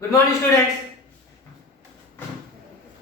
Good morning, students.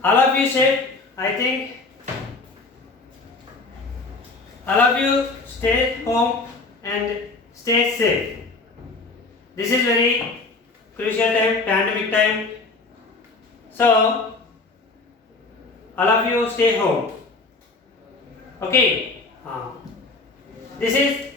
All of you said, I think, all of you stay home and stay safe. This is very crucial time, pandemic time. So, all of you stay home. Okay. This is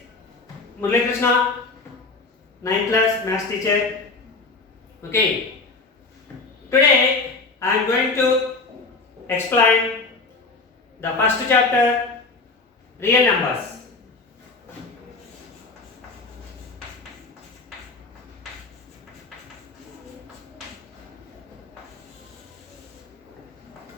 Murali Krishna, 9th class maths teacher. Okay. Today I am going to explain the first chapter, real numbers.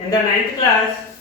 In the 9th class,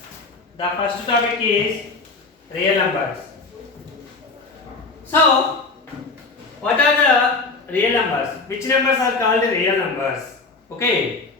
the first topic is real numbers. So, what are the real numbers? Which numbers are called real numbers? Okay.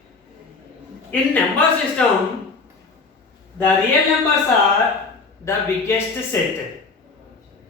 In number system, the real numbers are the biggest set.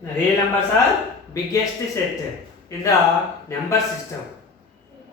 The real numbers are biggest set in the number system.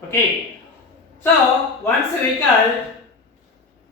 Okay. So, once recall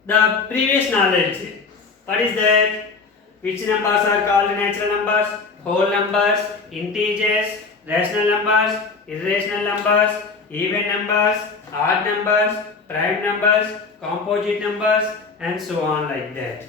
the previous knowledge. What is that? Which numbers are called natural numbers, whole numbers, integers, rational numbers, irrational numbers, even numbers, odd numbers, prime numbers, composite numbers, and so on like that.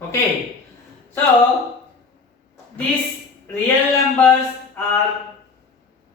Okay. So, these real numbers are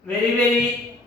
very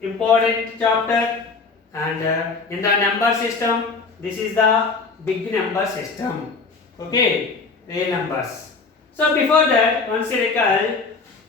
important chapter, and in the number system, this is the big number system. Okay, real numbers. So before that, once you recall,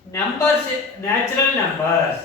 numbers, natural numbers.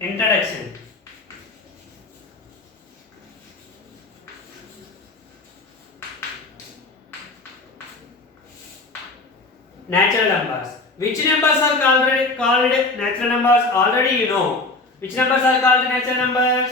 Introduction. Natural numbers. Which numbers are called natural numbers? Already you know. Which numbers are called natural numbers?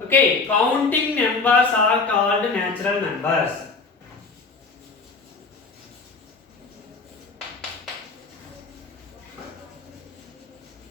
Okay, counting numbers are called natural numbers.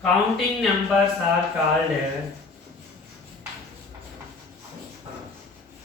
Counting numbers are called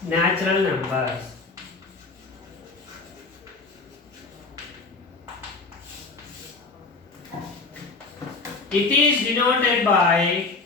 natural numbers. It is denoted by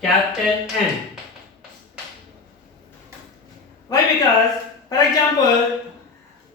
capital N. Why? Because, for example,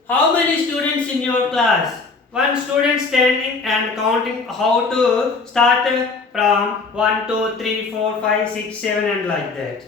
how many students in your class? One student standing and counting how to start from 1, 2, 3, 4, 5, 6, 7 and like that.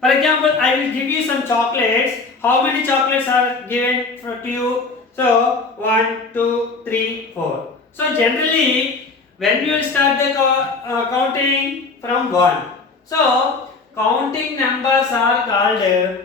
For example, I will give you some chocolates. How many chocolates are given to you? So 1, 2, 3, 4. So generally, when you will start the counting from 1. So counting numbers are called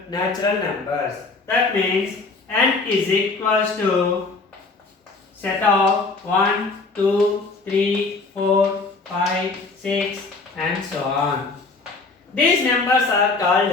natural numbers. That means n is equals to set of 1, 2, 3, 4, 5, 6 and so on. These numbers are called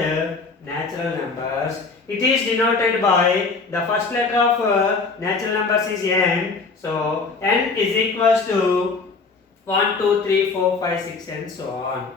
natural numbers. It is denoted by the first letter of natural numbers is n. So n is equals to 1, 2, 3, 4, 5, 6 and so on.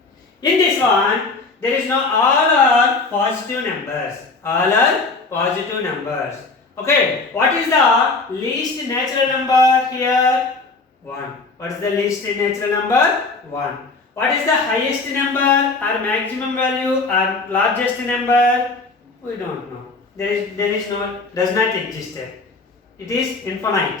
In this one, there is no all are positive numbers. All are positive numbers. Okay, what is the least natural number here? 1. What is the least natural number? 1. What is the highest number or maximum value or largest number? We don't know. There is no, does not exist. It is infinite.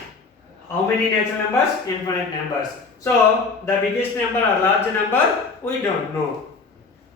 How many natural numbers? Infinite numbers. So the biggest number or large number, we don't know.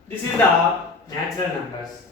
This is the natural numbers.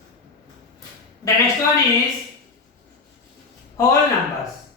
The next one is whole numbers.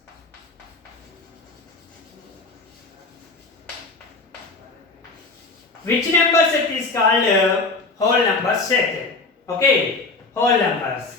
Which number set is called whole number set? Okay, whole numbers.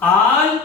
all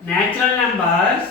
natural numbers,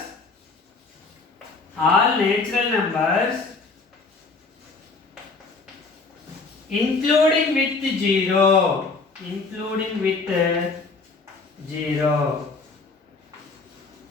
including with zero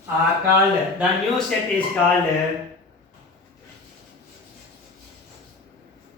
are called, the new set is called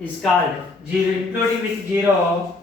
zero, including with zero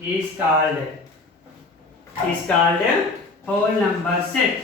is called whole number set.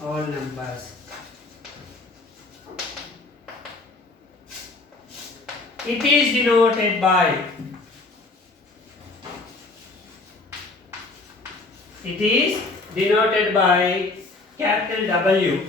Whole numbers. It is denoted by capital W.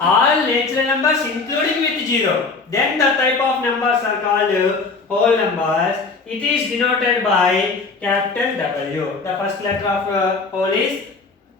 All natural numbers including with zero. Then the type of numbers are called whole numbers. It is denoted by capital W. The first letter of whole is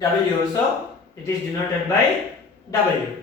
W, so it is denoted by W.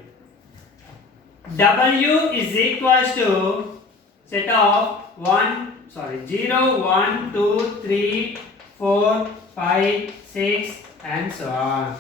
W is equals to set of 0, 1, 2, 3, 4, 5, 6 and so on.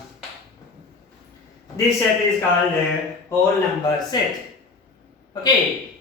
This set is called a whole number set. Okay,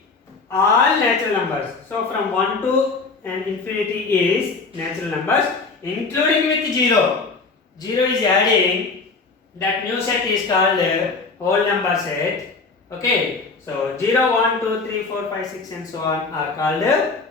all natural numbers. So from 1 to and infinity is natural numbers, including with 0. 0 is adding. That new set is called a whole number set. Okay, so 0, 1, 2, 3, 4, 5, 6 and so on are called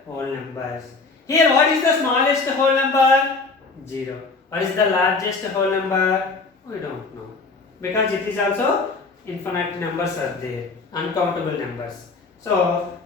whole numbers. Here, what is the smallest whole number? 0. What is the largest whole number? We don't know. Because it is also infinite numbers are there, uncountable numbers. So,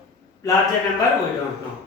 larger number we don't know.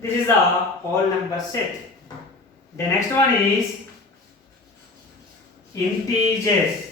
This is the whole number set. The next one is integers.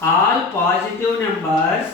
All positive numbers.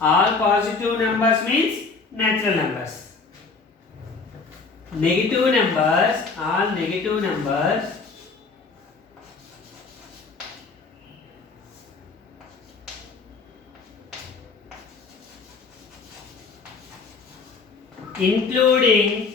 All positive numbers means natural numbers. Negative numbers, all negative numbers including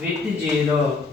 with zero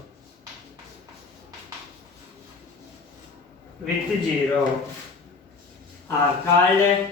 are called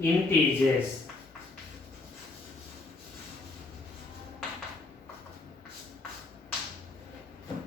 integers.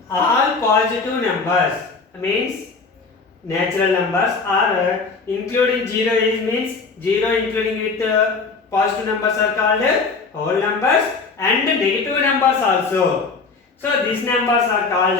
All positive numbers means natural numbers are including 0 is means 0 including with positive numbers are called whole numbers and negative numbers also. So these numbers are called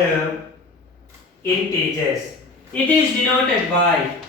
integers. It is denoted by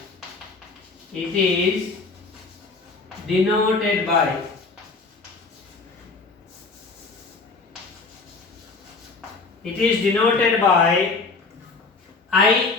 I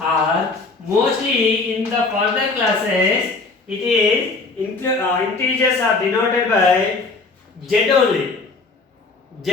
or mostly in the further classes it is integers are denoted by Z only. Z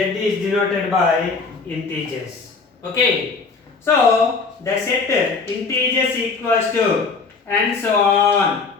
is denoted by integers. Okay. So the set integers equals to and so on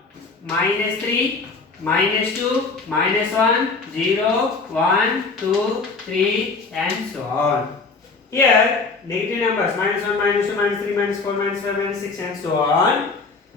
-3, -2, -1, 0, 1, 2, 3 and so on. Here negative numbers -1, -2, -3, -4, -5, -6 and so on,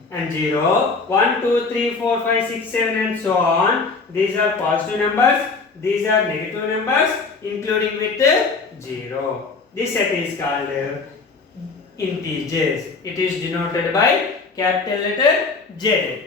and 0, 1, 2, 3, 4, 5, 6, 7 and so on. These are positive numbers. These are negative numbers including with 0. This set is called integers. It is denoted by capital letter Z.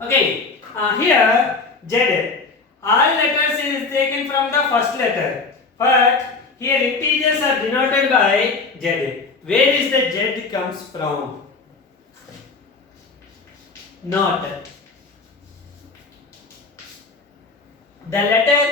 Okay, here Z. All letters is taken from the first letter, but here integers are denoted by Z. Where is the Z comes from? Not. The letter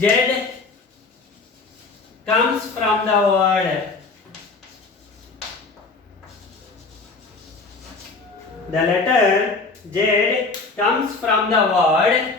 Z comes from the word. The letter Z comes from the word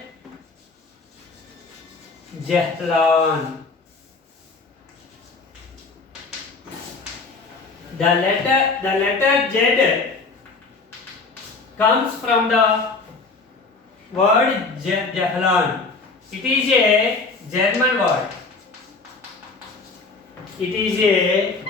Jehlan. The letter Z comes from the word Jehlan. It is a German word. It is a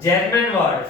German word.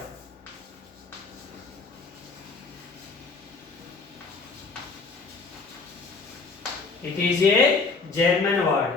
It is a German word.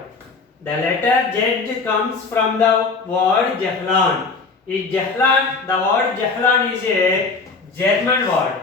The letter Z comes from the word Jehlan. The word Jehlan is a German word.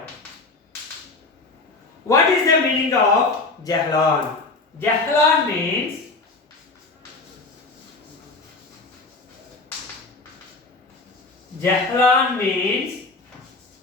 What is the meaning of Jehlan? Jehlan means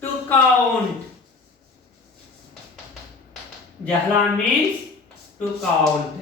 to count. Jehlan means to count.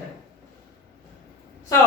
So,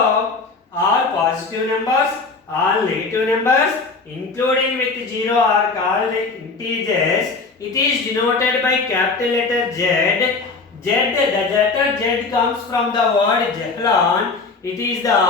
all positive numbers, all negative numbers, including with 0 are called integers. It is denoted by capital letter Z. The letter Z comes from the word Jehlan. It is the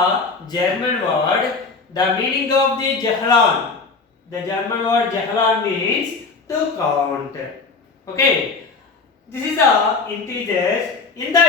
German word. The meaning of the Jehlan, the German word Jehlan means to count. Okay. This is the integers. In the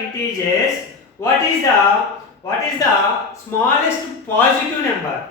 integers, what is the smallest positive number?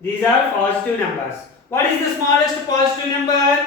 These are positive numbers. What is the smallest positive number?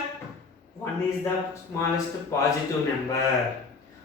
1 is the smallest positive number.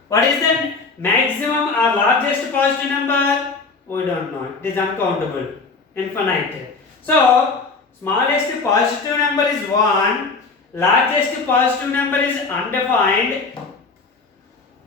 What is the maximum or largest positive number? We don't know. It is uncountable, infinite. So, smallest positive number is 1. Largest positive number is undefined.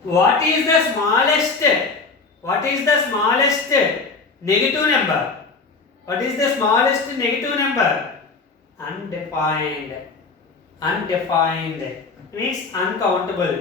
What is the smallest negative number? What is the smallest negative number? Undefined. Means uncountable.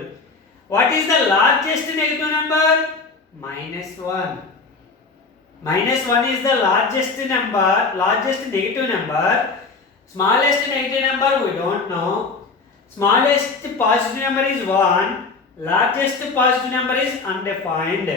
What is the largest negative number? -1. -1 is the largest negative number. Smallest negative number we don't know. Smallest positive number is 1. Largest positive number is undefined.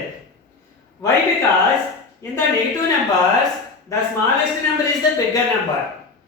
Why? Because in the negative numbers, the smallest number is the bigger number.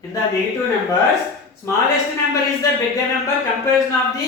In the negative numbers, smallest number is the bigger number comparison of the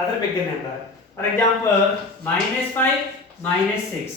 other bigger number. For example, -5, -6.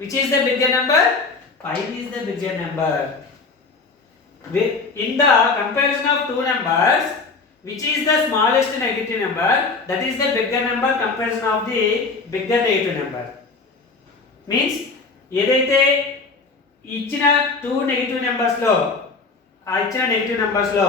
Which is the bigger number? 5 is the bigger number. In the comparison of two numbers, which is the smallest negative number? That is the bigger number comparison of the bigger negative number. Means ఏదైతే ఇచ్చిన two negative numbers లో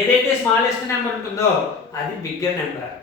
ఏదైతే smallest number ఉంటుందో అది bigger number.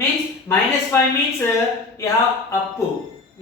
Means -5 means you have అప్పు,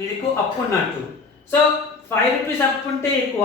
మీకు అప్పు ఉన్నట్టు. సో 5 రూపీస్ అప్పు ఉంటే ఎక్కువ,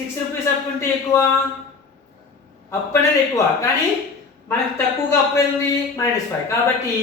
6 రూపీస్ అప్పు ఉంటే ఎక్కువ, అప్పు అనేది ఎక్కువ, కానీ మనకు తక్కువగా అప్పు ఉంది -5. కాబట్టి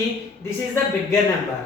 this is the bigger number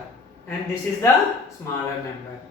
and this is the smaller number.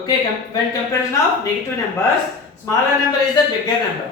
Okay, when comparison of negative numbers, smaller number is the bigger number,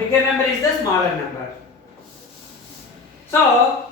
bigger number is the smaller number. So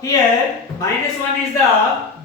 here -1 is the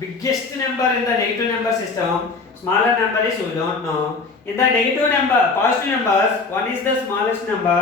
biggest number in the negative number system. Smaller number is we don't know. In the negative number, positive numbers, 1 is the smallest number,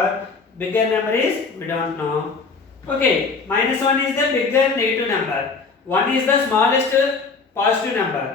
bigger number is we don't know. Okay, -1 is the bigger negative number, 1 is the smallest positive number.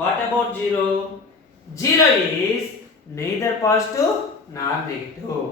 What about 0? 0 is neither positive nor negative.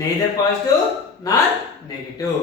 Neither positive nor negative.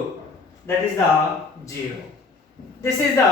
That is the 0. This is the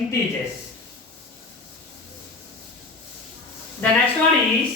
integers. The next one is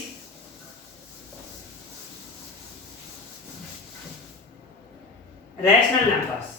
rational numbers.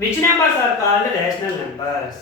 Which numbers are called rational numbers?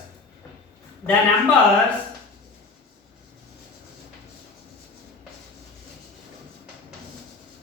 The numbers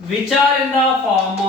which are in the form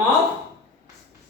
of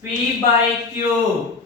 P by Q,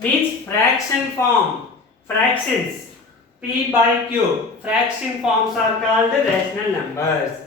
means fraction form, fractions. P by Q, fraction forms are called rational numbers,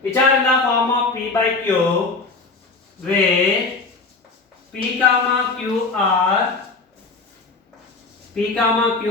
which are in the form of P by Q, where P comma Q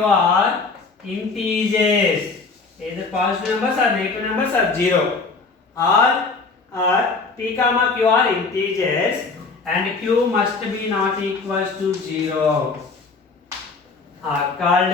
are integers, either positive numbers or negative numbers or zero. All are P comma Q are integers and Q must be not equals to 0, are called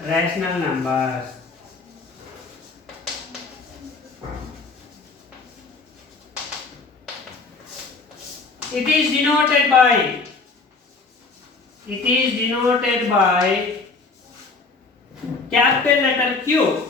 rational numbers. It is denoted by capital letter Q.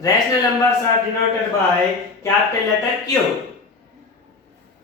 Rational numbers are denoted by capital letter Q.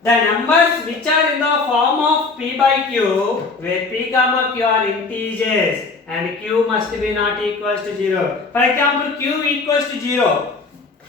The numbers which are in the form of P by Q, where P comma Q are integers and Q must be not equals to 0. For example, Q equals to 0.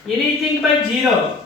Anything by 0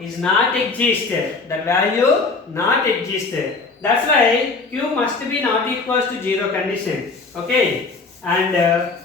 is not exist. That value not exist. That's why Q must be not equals to 0 condition. Okay. And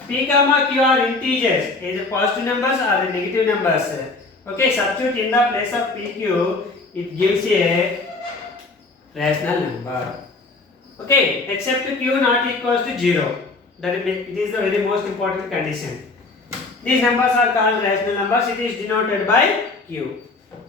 P comma Q are integers, either positive numbers or negative numbers. Okay, substitute in the place of PQ, it gives a rational number. Okay, except Q not equals to 0. That it is the very most important condition. These numbers are called rational numbers. It is denoted by Q.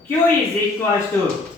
Q is equals to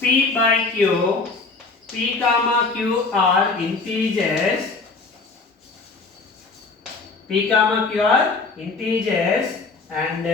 P by Q. P comma Q are integers. P comma Q are integers and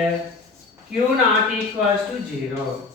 Q not equals to 0.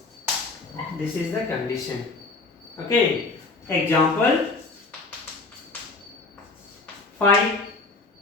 This is the condition. Okay. Example 5.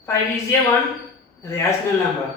5 is a one rational number.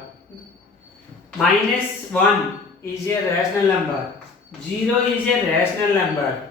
Minus 1 is a rational number. 0 is a rational number.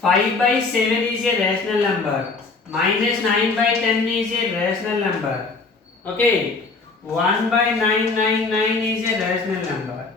5 by 7 is a rational number. Minus 9 by 10 is a rational number. Okay. 1 by 999 is a rational number.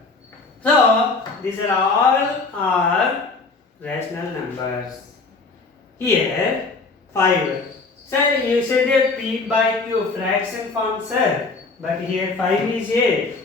So, these are all are rational numbers. Here, 5. Sir, you said a P by Q fraction form, sir. But here 5 is a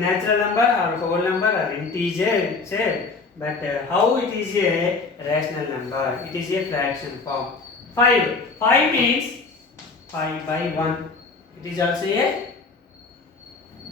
natural number or whole number or integer, sir. But how it is a rational number? It is a fraction form. 5. 5 means 5 by 1. It is also a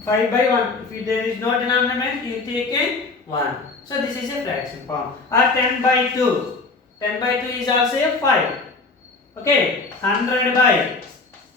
5 by 1. If there is no denominator, you take a 1. So this is a fraction form. Or 10 by 2. 10 by 2 is also a 5. Okay. 100 by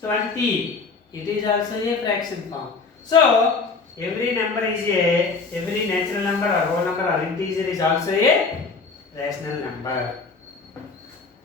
20. It is also a fraction form. So every number is every natural number or whole number or integer is also a rational number.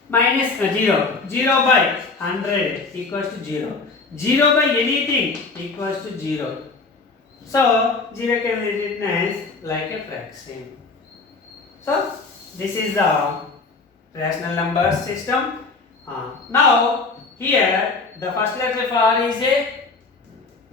Minus 0. 0 by 100 equals to 0. 0 by anything equals to 0. So 0 can be written as like a fraction. So this is the rational number system. Now here the first letter for is a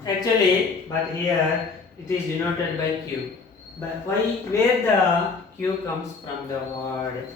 actually, but here it is denoted by Q. But why? Where the Q comes from the word?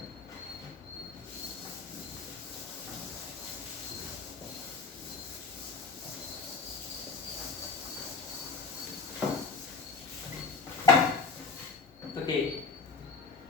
Okay.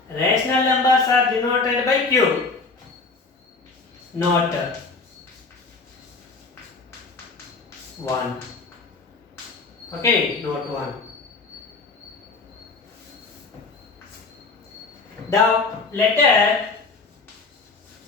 Rational numbers are denoted by Q. Not 1. Okay, not 1.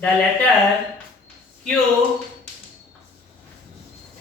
The letter Q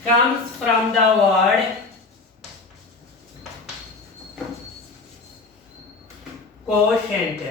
comes from the word quotient.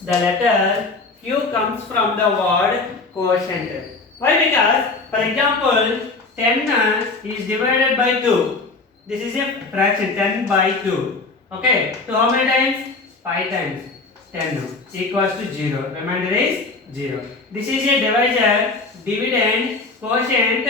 The letter Q comes from the word quotient. Why? Because, for example, 10 is divided by 2. This is a fraction, 10 by 2. Okay, so how many times? 5 times 10 equals to 0. Remainder is 0. This is a divisor, dividend, quotient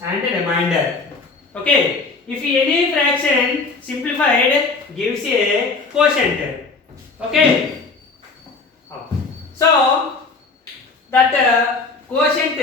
and remainder. Okay, if any fraction simplified gives a quotient. Okay, so that quotient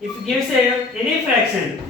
if gives any fraction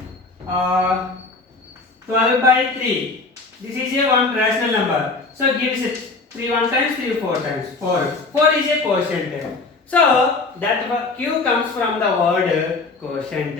12 by 3, this is a one rational number, so gives it 3 1 times, 3 4 times, 4 is a quotient, so that q comes from the word quotient.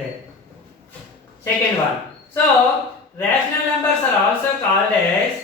Second one, so rational numbers are also called as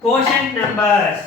quotient numbers.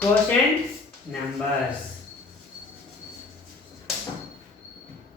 Quotient numbers.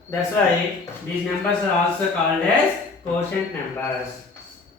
That's why these numbers are also called as quotient numbers.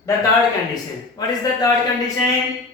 The third condition. What is the third condition?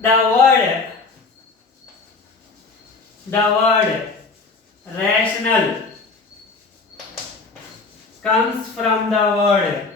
The word rational comes from the word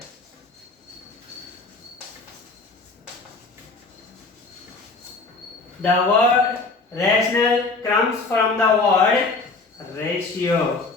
rational comes from the word ratio.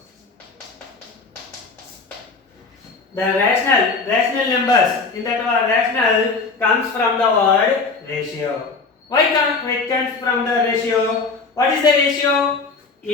The rational numbers in that word rational comes from the word ratio. Why it comes from the ratio? What is the ratio? A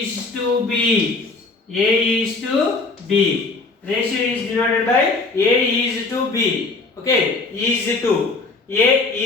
is to B. A is to B. Ratio is denoted by A is to B. Okay, is to. A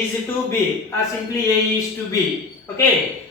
is to B or simply A is to B. Okay.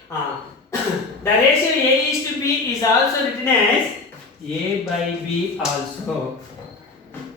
The ratio A is to B is also written as A by B also.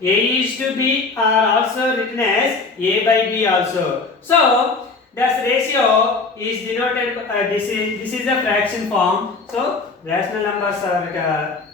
A is to B are also written as A by B also. So this ratio is denoted. This is a fraction form. So rational numbers are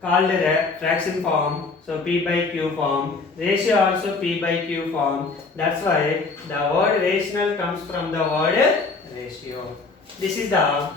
called a fraction form. So P by Q form. Ratio also P by Q form. That's why the word rational comes from the word ratio. This is the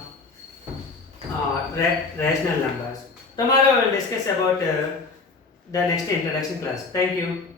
rational numbers. Tomorrow we will discuss about the next introduction class. Thank you.